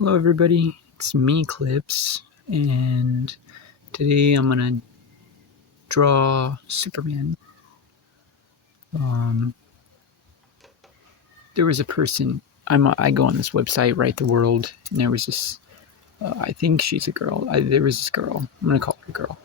Hello everybody, it's me Clips, and today I'm gonna draw Superman. There was a person, I go on this website, Write the World, and there was this, I think she's a girl, there was this girl, I'm gonna call her a girl.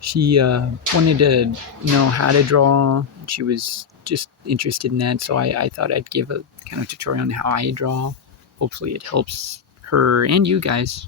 She wanted to know how to draw, and she was just interested in that, so I thought I'd give a kind of tutorial on how I draw. Hopefully it helps her and you guys.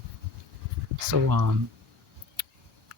So,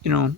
you know,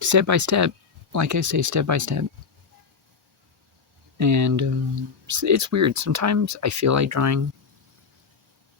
step by step, like I say, step by step. And it's weird. Sometimes I feel like drawing,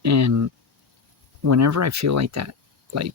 and whenever I feel like that, like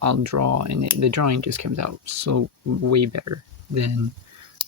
I'll draw, and the drawing just comes out so way better than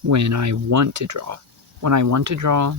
when I want to draw. When I want to draw,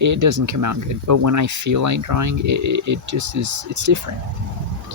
it doesn't come out good. But when I feel like drawing, it just is. It's different.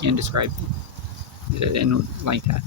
Can't describe it, and like that.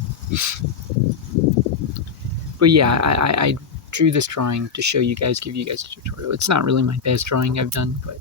But yeah, I drew this drawing to show you guys, give you guys a tutorial. It's not really my best drawing I've done, but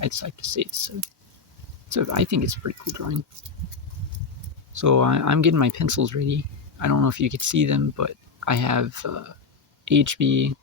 I just like to say it's so I think it's a pretty cool drawing. So I'm getting my pencils ready. I don't know if you could see them, but I have HB,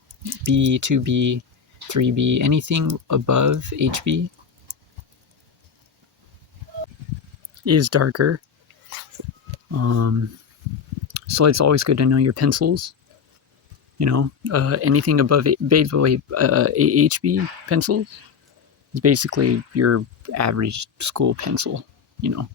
B, 2B, 3B. Anything above HB is darker. So it's always good to know your pencils. You know, anything above basically HB pencils is basically your average school pencil. You know,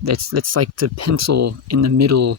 that's like the pencil in the middle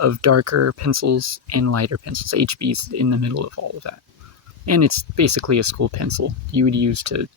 of darker pencils and lighter pencils. HB's in the middle of all of that, and it's basically a school pencil you would use to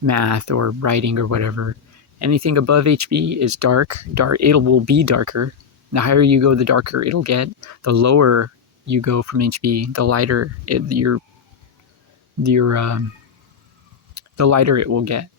math or writing or whatever. Anything above HB is dark. It will be darker. The higher you go, the darker it'll get. The lower you go from HB, the lighter the lighter it will get.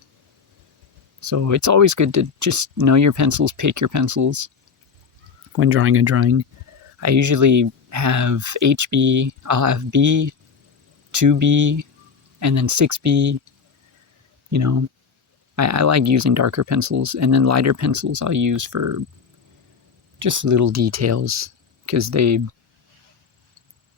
So it's always good to just know your pencils, pick your pencils when drawing a drawing. I usually have HB, I'll have B, 2B, and then 6B. You know, I like using darker pencils, and then lighter pencils I'll use for just little details, because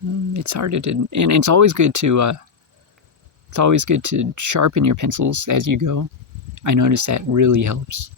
it's hard to do, and it's always good to sharpen your pencils as you go. I notice that really helps.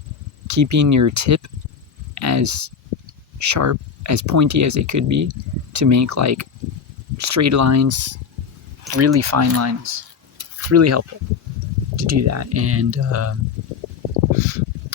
Keeping your tip as sharp, as pointy as it could be, to make like straight lines, really fine lines. It's really helpful to do that. And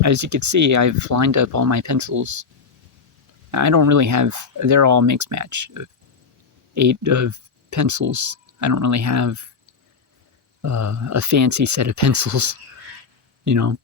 as you can see, I've lined up all my pencils. I don't really have, they're all mixed match of 8 of pencils. I don't really have a fancy set of pencils, you know.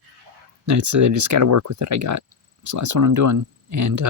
I just got to work with what I got. So that's what I'm doing. And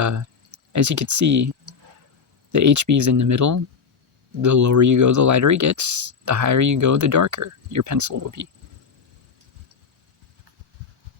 as you can see, the HB is in the middle. The lower you go, the lighter it gets. The higher you go, the darker your pencil will be.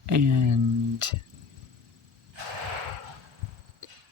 And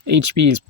HB is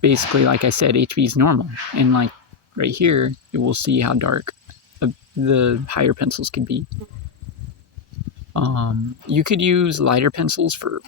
basically, like I said, HB is normal. And like right here, you will see how dark the higher pencils could be. You could use lighter pencils for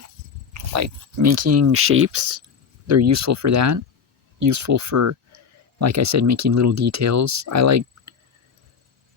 like making shapes. They're useful for that. Useful for, like I said, making little details. I like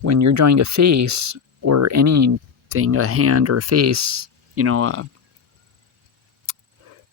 when you're drawing a face or anything, a hand or a face, you know,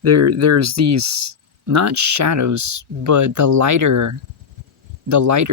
there's these, not shadows, but the lighter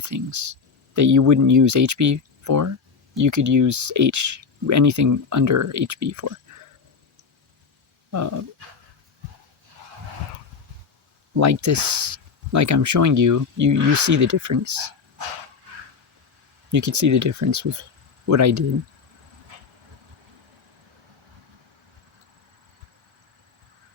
things that you wouldn't use HB for, you could use anything under HB for. Like this, like I'm showing you, you see the difference. You can see the difference with what I did.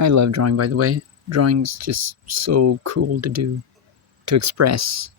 I love drawing, by the way. Drawing's just so cool to do, to express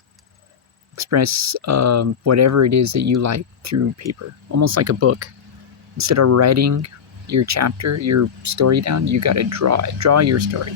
whatever it is that you like through paper, almost like a book. Instead of writing your chapter, your story down, you gotta draw it. Draw your story.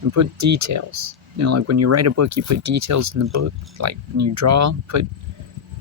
And put details. You know, like when you write a book, you put details in the book. Like when you draw, put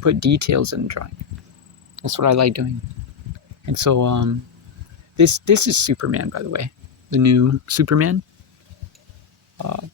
put details in the drawing. That's what I like doing. And so this is Superman, by the way, the new Superman. I'm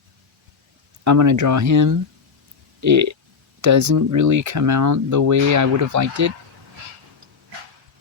gonna draw him. It doesn't really come out the way I would have liked it.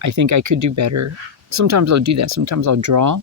I think I could do better. Sometimes I'll do that. Sometimes I'll draw.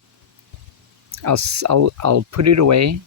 I'll put it away,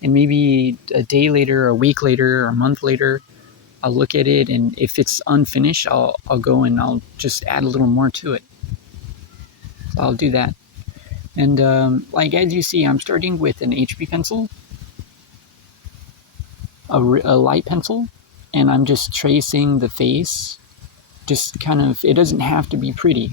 and maybe a day later, or a week later, or a month later, I'll look at it, and if it's unfinished, I'll go and I'll just add a little more to it. So I'll do that. And like as you see, I'm starting with an HB pencil, a light pencil, and I'm just tracing the face. Just kind of, it doesn't have to be pretty,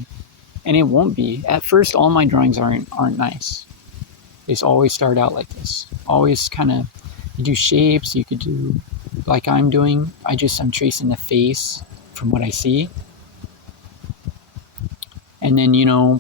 and it won't be. At first, all my drawings aren't nice. They always start out like this. Always kind of, you do shapes, you could do like I'm doing. I'm tracing the face from what I see. And then,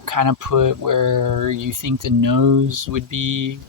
kind of put where you think the nose would be.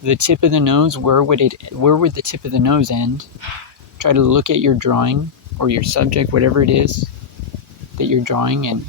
The tip of the nose, where would the tip of the nose end? Try to look at your drawing or your subject, whatever it is that you're drawing, and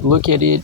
look at it.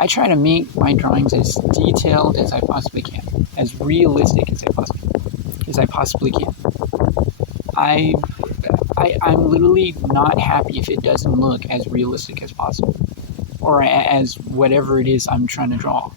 I try to make my drawings as detailed as I possibly can, as realistic as I possibly can. I'm literally not happy if it doesn't look as realistic as possible, or as whatever it is I'm trying to draw.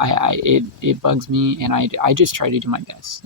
It bugs me, and I just try to do my best,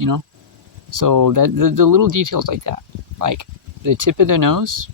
So that the little details like that, like the tip of the nose,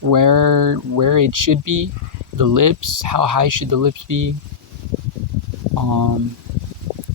where it should be, the lips, how high should the lips be,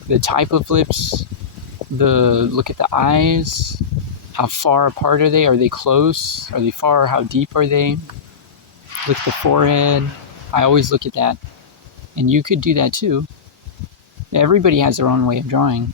the type of lips, look at the eyes, how far apart are they close, are they far, how deep are they, look at the forehead. I always look at that, and you could do that too. Everybody has their own way of drawing,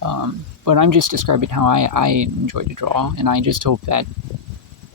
but I'm just describing how I enjoy to draw, and I just hope that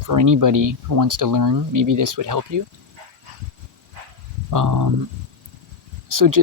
for anybody who wants to learn, maybe this would help you.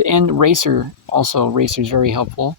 And eraser is very helpful.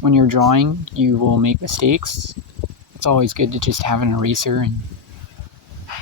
When you're drawing, you will make mistakes. It's always good to just have an eraser and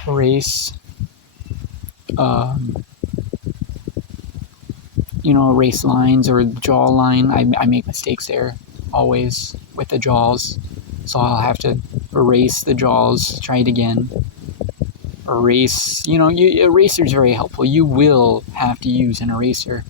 erase. Erase lines or jaw line. I make mistakes there always with the jaws, so I'll have to erase the jaws, try it again. Erase, eraser is very helpful. You will have to use an eraser.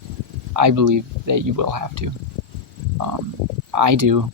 I believe that you will have to. I do.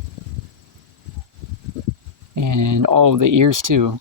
And the ears too.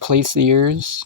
Place the ears.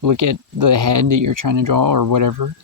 Look at the head that you're trying to draw or whatever.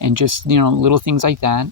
And just, little things like that.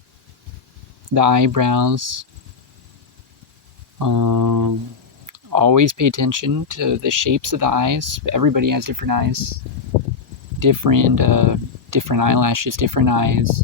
The eyebrows. Always pay attention to the shapes of the eyes. Everybody has different eyes. Different eyelashes, different eyes.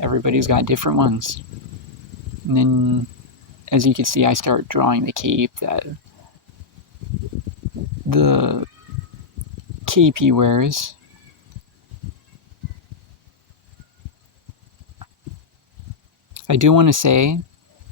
Everybody's got different ones. And then, as you can see, I start drawing the cape the cape he wears. I do want to say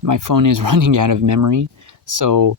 my phone is running out of memory, so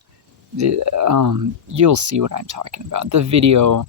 you'll see what I'm talking about. The video,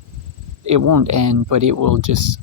it won't end, but it will just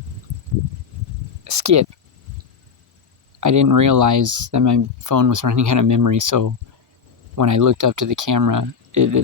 skip. I didn't realize that my phone was running out of memory, so when I looked up to the camera, it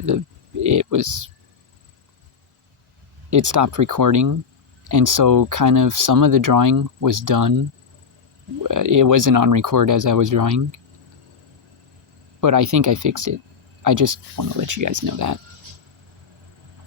stopped recording, and so kind of some of the drawing was done. It wasn't on record as I was drawing, but I think I fixed it. I just want to let you guys know that.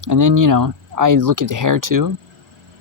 And then, I look at the hair too,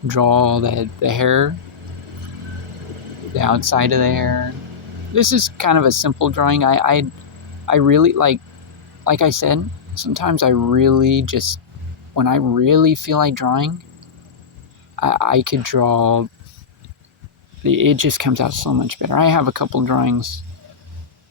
draw the hair, the outside of the hair. This is kind of a simple drawing. I really, like I said, sometimes I really just, when I really feel like drawing, I could draw. It just comes out so much better. I have a couple drawings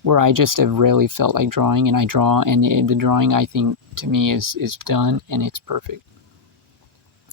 where I just have really felt like drawing, and I draw, and the drawing, I think, to me is done, and it's perfect.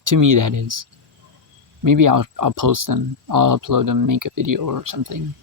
To me, that is. Maybe I'll post them. I'll upload them, make a video or something.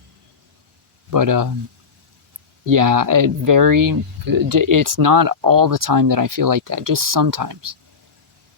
But Yeah, it's not all the time that I feel like that, just sometimes.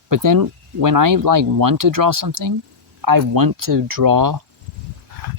But then when I like want to draw something, I want to draw,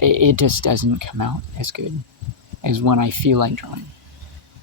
it just doesn't come out as good as when I feel like drawing.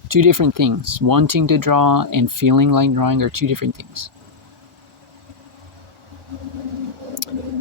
Two different things. Wanting to draw and feeling like drawing are two different things.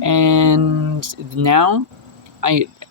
And now,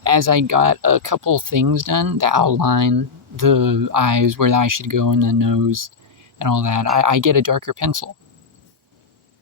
as I got a couple things done, the outline, the eyes, where the eye should go, and the nose, and all that, I get a darker pencil.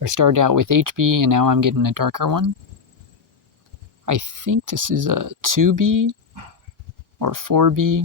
I started out with HB, and now I'm getting a darker one. I think this is a 2B or 4B.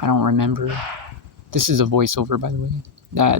I don't remember. This is a voiceover, by the way.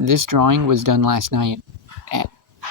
This drawing was done last night at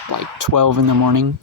like 12 in the morning.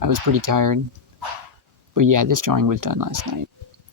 I was pretty tired. But yeah, this drawing was done last night.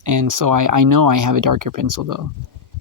And so I know I have a darker pencil though.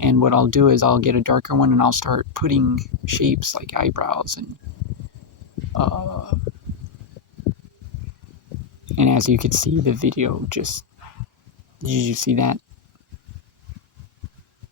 And what I'll do is I'll get a darker one and I'll start putting shapes like eyebrows and as you can see, the video just, did you see that?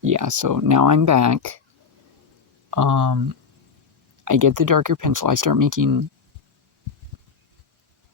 Yeah, so now I'm back. I get the darker pencil. I start making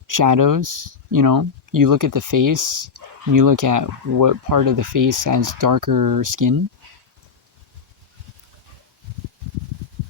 shadows. You look at the face, and you look at what part of the face has darker skin,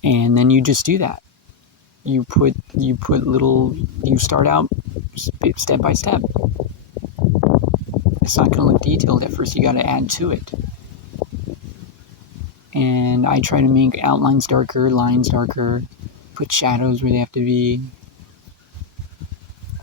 and then you just do that. You start out step by step. It's not going to look detailed at first. You got to add to it. And I try to make outlines darker, lines darker, put shadows where they have to be,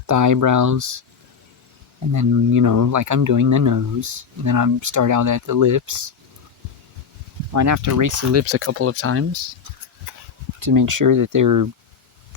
the eyebrows, and then, like I'm doing the nose, and then I'm start out at the lips. Might have to erase the lips a couple of times to make sure that they're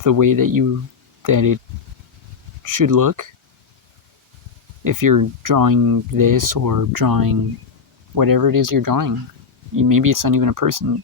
the way that it should look. If you're drawing this or drawing whatever it is you're drawing, maybe it's not even a person,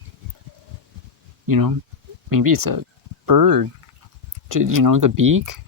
maybe it's a bird, the beak.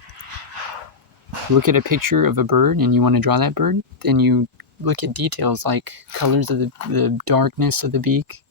Look at a picture of a bird and you want to draw that bird, then you look at details like colors of the darkness of the beak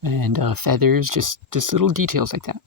and feathers, just little details like that.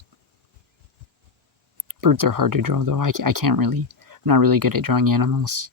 Birds are hard to draw though. I'm not really good at drawing animals.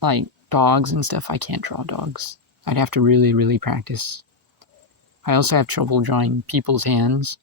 Like dogs and stuff, I can't draw dogs. I'd have to really, really practice. I also have trouble drawing people's hands.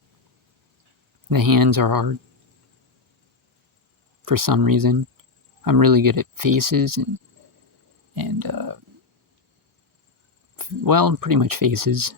The hands are hard. For some reason. I'm really good at faces and pretty much faces.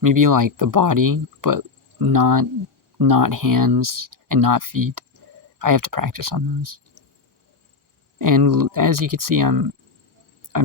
Maybe like the body, but not hands and not feet. I have to practice on those. And as you can see, I'm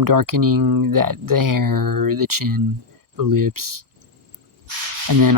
darkening the hair, the chin, the lips, and then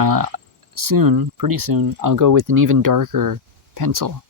pretty soon, I'll go with an even darker pencil.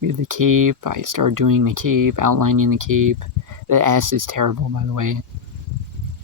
We have the cape. I start doing the cape, outlining the cape. The S is terrible, by the way.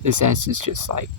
This S is just like,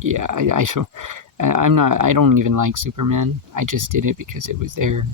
yeah, I don't even like Superman. I just did it because it was there.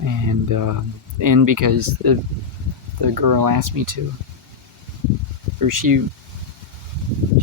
And because the girl asked me to. Or she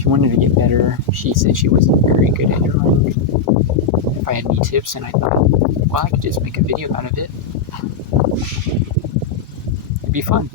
wanted to get better. She said she wasn't very good at drawing. If I had any tips, and I thought, well, I could just make a video out of it. It'd be fun.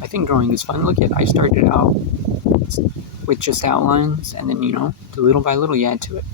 I think drawing is fun. Look at, I started out with just outlines, and then, little by little you add to it.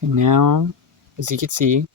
And now, as you can see,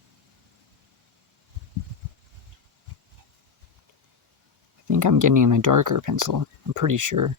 I think I'm getting a darker pencil. I'm pretty sure.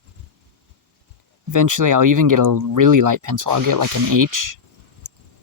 Eventually, I'll even get a really light pencil. I'll get like an H,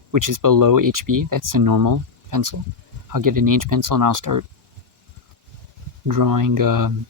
which is below HB. That's a normal pencil. I'll get an H pencil and I'll start drawing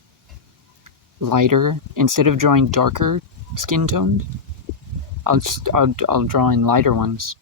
lighter. Instead of drawing darker skin toned, I'll draw in lighter ones.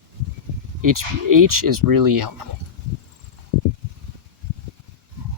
H is really helpful.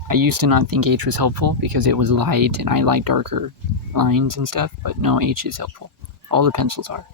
I used to not think H was helpful because it was light and I like darker lines and stuff, but no, H is helpful. All the pencils are.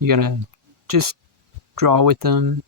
You gotta just draw with them,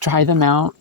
try them out,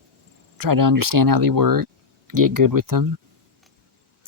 try to understand how they work, get good with them.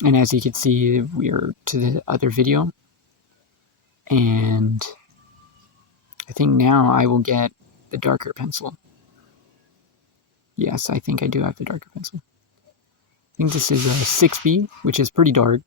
And as you can see, we are to the other video. And I think now I will get the darker pencil. Yes, I think I do have the darker pencil. I think this is a 6B, which is pretty dark.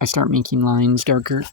I start making lines darker.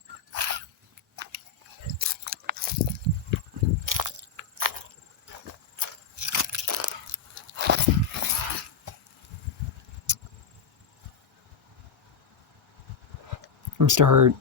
And start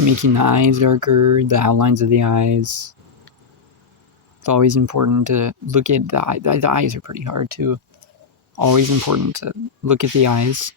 making the eyes darker, the outlines of the eyes. It's always important to look at the eyes. The eyes are pretty hard too. Always important to look at the eyes,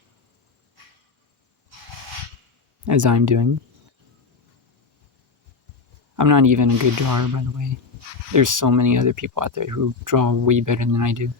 as I'm doing. I'm not even a good drawer, by the way. There's so many other people out there who draw way better than I do.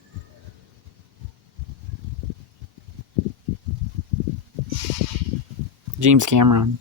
James Cameron.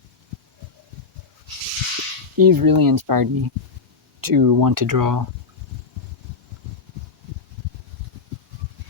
He's really inspired me to want to draw.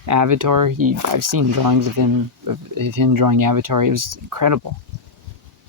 Avatar, I've seen drawings of him drawing Avatar. It was incredible.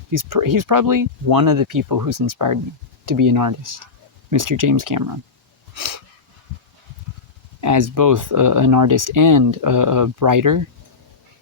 He's probably one of the people who's inspired me to be an artist, Mr. James Cameron. As both an artist and a writer,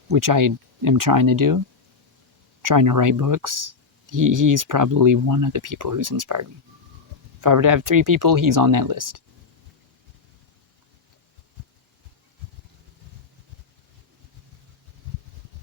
which I am trying to do, trying to write books, he's probably one of the people who's inspired me. If I were to have 3 people, he's on that list.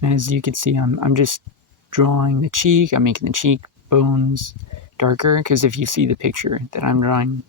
As you can see, I'm just drawing the cheek. I'm making the cheek bones darker, because if you see the picture that I'm drawing,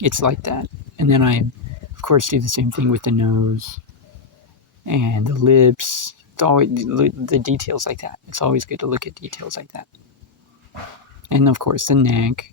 it's like that. And then I, of course, do the same thing with the nose and the lips. It's always the details like that. It's always good to look at details like that. And of course, the neck.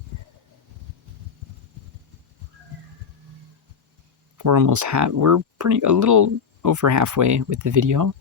We're almost we're a little over halfway with the video.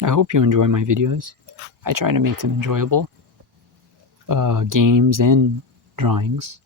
I hope you enjoy my videos. I try to make them enjoyable. Games and drawings.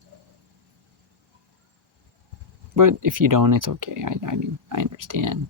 But if you don't, it's okay. I mean, I understand.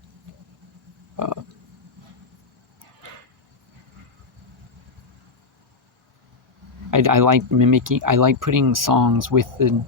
I like mimicking. I like putting songs with the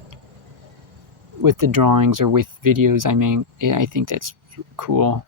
drawings or with videos I make. I think that's cool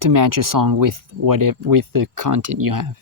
to match a song with with the content you have.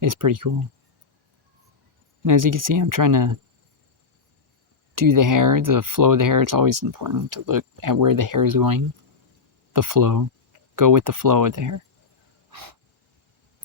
It's pretty cool. And as you can see, I'm trying to do the hair, the flow of the hair. It's always important to look at where the hair is going. The flow. Go with the flow of the hair.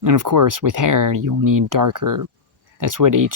And of course, with hair, you'll need darker. That's what I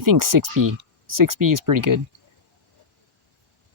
think 6B. 6B is pretty good.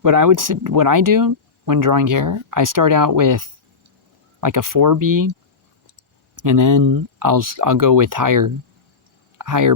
What I do when drawing hair, I start out with like a 4B, and then I'll go with higher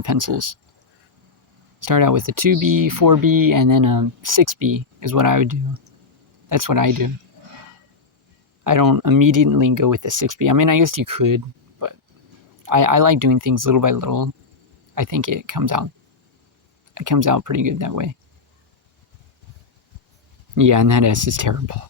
pencils. Start out with a 2B, 4B, and then a 6B is what I would do. That's what I do. I don't immediately go with the 6B. I mean, I guess you could, but I like doing things little by little. I think it comes out pretty good that way. Yeah, and that S is terrible.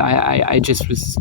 I just was,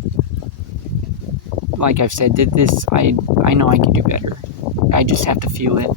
like I've said, I know I can do better. I just have to feel it.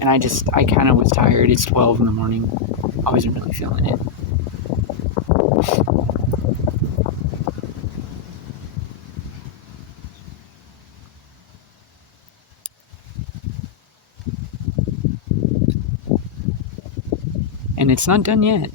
And I kind of was tired. It's 12 in the morning. I wasn't really feeling it. And it's not done yet.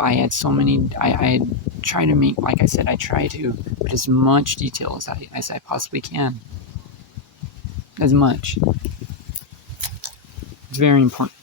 I had so many, I try to make, like I said, I try to put as much detail as I possibly can. As much. It's very important.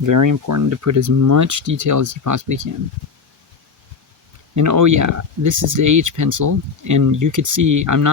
Very important to put as much detail as you possibly can. And oh yeah, this is the H pencil, and you could see I'm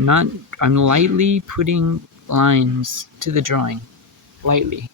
I'm lightly putting lines to the drawing, lightly.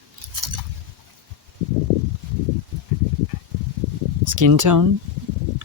Skin tone,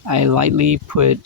I lightly put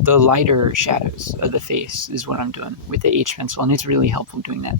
the lighter shadows of the face is what I'm doing with the H pencil, and it's really helpful doing that.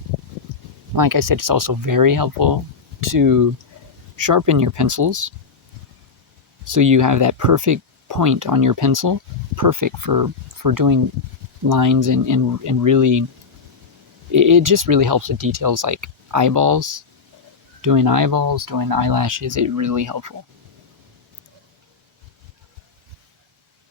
Like I said, it's also very helpful to sharpen your pencils so you have that perfect point on your pencil, perfect for doing lines and really, it just really helps with details like eyeballs, doing eyelashes, it's really helpful.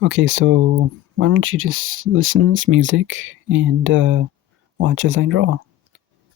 Okay, so why don't you just listen to this music and watch as I draw.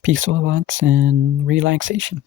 Peaceful thoughts and relaxation.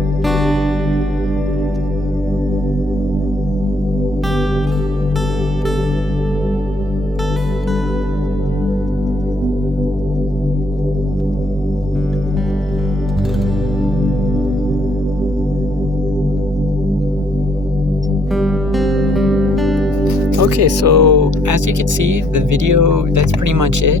Okay, so as you can see, the video, that's pretty much it.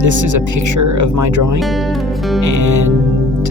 This is a picture of my drawing, and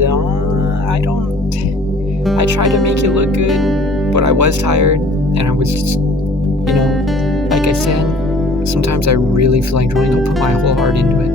I tried to make it look good, but I was tired, and I was just, like I said, sometimes I really feel like drawing, I'll put my whole heart into it.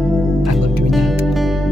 I love doing that.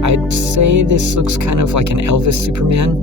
I'd say this looks kind of like an Elvis Superman,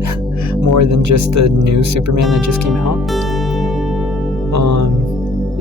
more than just the new Superman that just came out.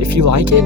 If you like it,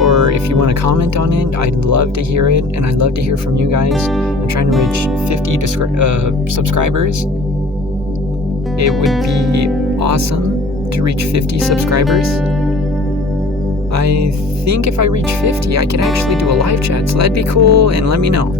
or if you want to comment on it, I'd love to hear it, and I'd love to hear from you guys. I'm trying to reach 50 subscribers. It would be awesome to reach 50 subscribers. I think if I reach 50, I could actually do a live chat. So that'd be cool, and let me know.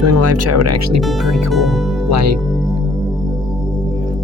Doing a live chat would actually be pretty cool. Like,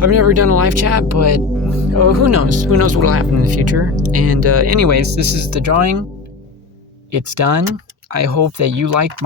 I've never done a live chat, but who knows? Who knows what'll happen in the future? And anyways, this is the drawing. It's done. I hope that you liked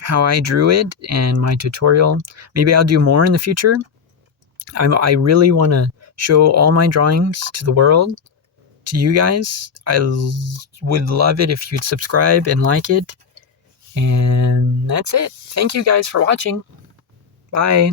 how I drew it and my tutorial. Maybe I'll do more in the future. I really want to show all my drawings to the world, to you guys. I would love it if you'd subscribe and like it. And that's it. Thank you guys for watching. Bye.